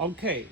Okay,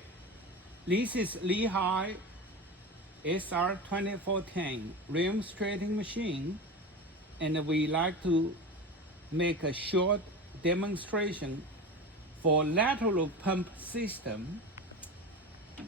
this is Lehigh SR 2410 rim straightening machine, and we like to make a short demonstration for lateral pump system.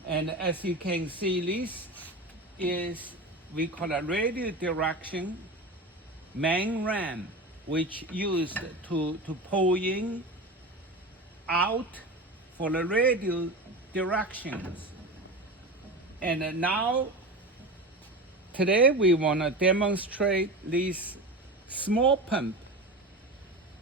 And as you can see, this is we call a radial direction main ram, which used to pull in out for the radial directions. And now today we want to demonstrate this small pump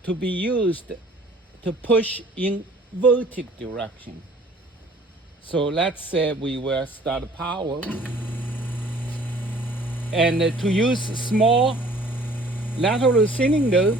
to be used to push in vertical direction. So let's say we will start power, and to use small lateral cylinder,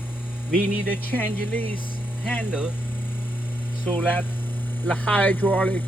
we need to change this handle so that the hydraulic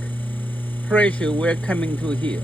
pressure will come into here.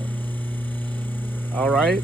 All right.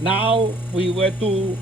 Now we will do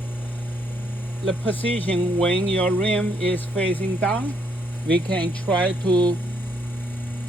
the position when your rim is facing down. We can try to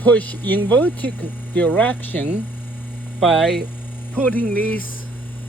push in vertical direction by putting this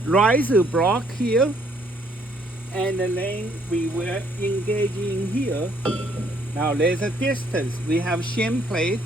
riser block here, and then we will engage in here. Now there's a distance. We have shim plate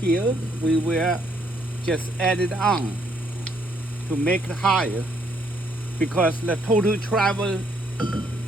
here. We will just add it on to make it higher, because the total travel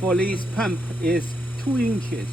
for this pump is 2 inches.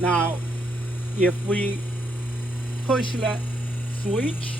Now if we push the switch,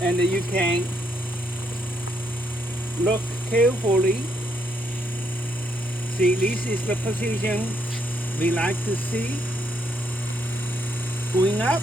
and you can look carefully. See, this is the position we like to see. Going up.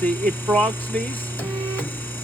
See, it blocks this.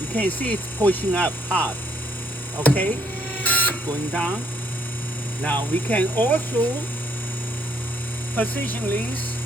You can see it's pushing up hard. Okay? Going down. Now we can also position this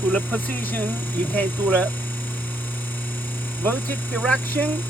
to the position. You can do the vertical direction,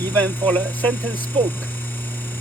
even for the center spoke.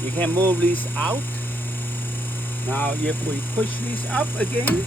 You can move this out. Now if we push this up again,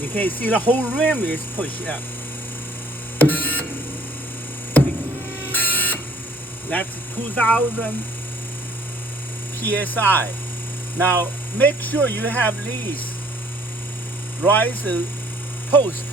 you can see the whole rim is pushed up. That's 2000 PSI. Now make sure you have these riser posts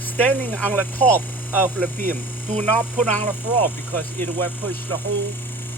standing on the top of the beam. Do not put on the floor, because it will push the whole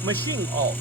machine off.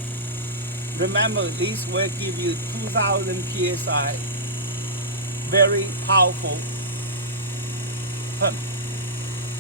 Remember, this will give you 2000 PSI. Very powerful pump.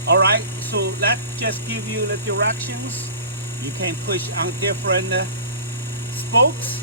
All right, so that just give you the directions. You can push on different spokes.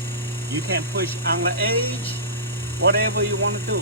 You can push on the edge, whatever you want to do.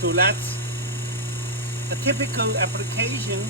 So that's a typical application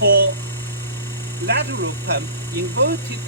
for lateral pump in vertical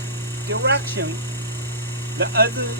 direction. The other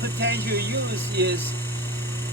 potential use is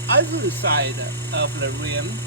other side of the rim.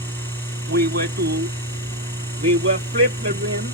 We will flip the rim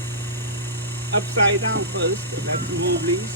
upside down first. Let's move these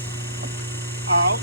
out.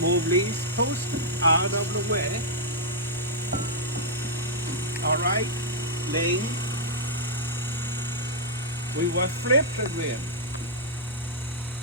Move these posts out of the way. All right, then we will flip the rim.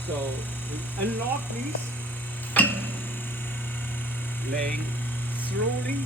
So we unlock these, then slowly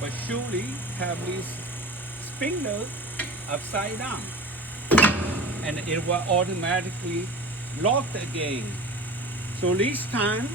but surely have this spindle upside down, and it will automatically lock again. So this time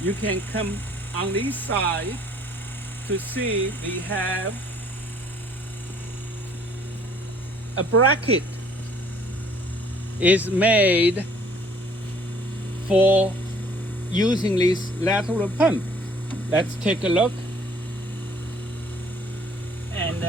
you can come on this side to see we have a bracket is made for using this lateral pump. Let's take a look. And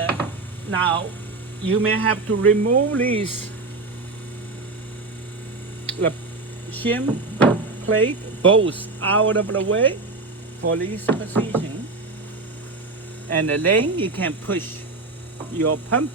now you may have to remove this shim plate both out of the way for this position, and then you can push your pump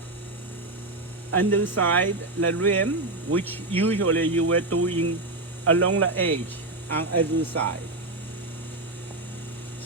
underside the rim, which usually you were doing along the edge on other side.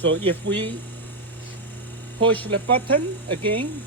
So if we push the button again,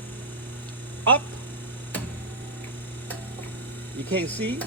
up, you can see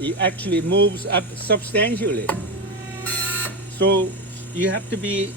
it actually moves up substantially. So you have to be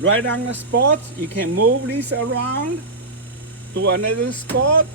right on the spot. You can move this around to another spot.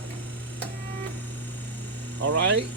All right.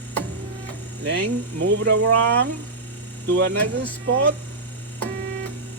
Then move it around to another spot.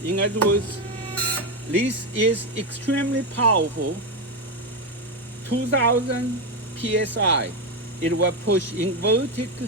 In other words, this is extremely powerful. 2000 psi. It will push in vertical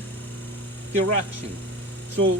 direction. So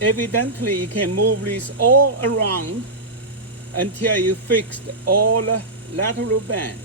evidently you can move this all around until you fixed all the lateral band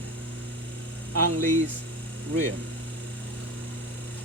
on this rim.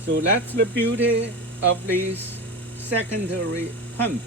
So that's the beauty of this secondary pump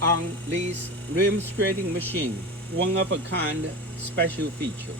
on this rim straightening machine. One of a kind special feature.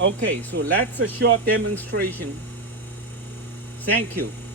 Okay, so that's a short demonstration. Thank you.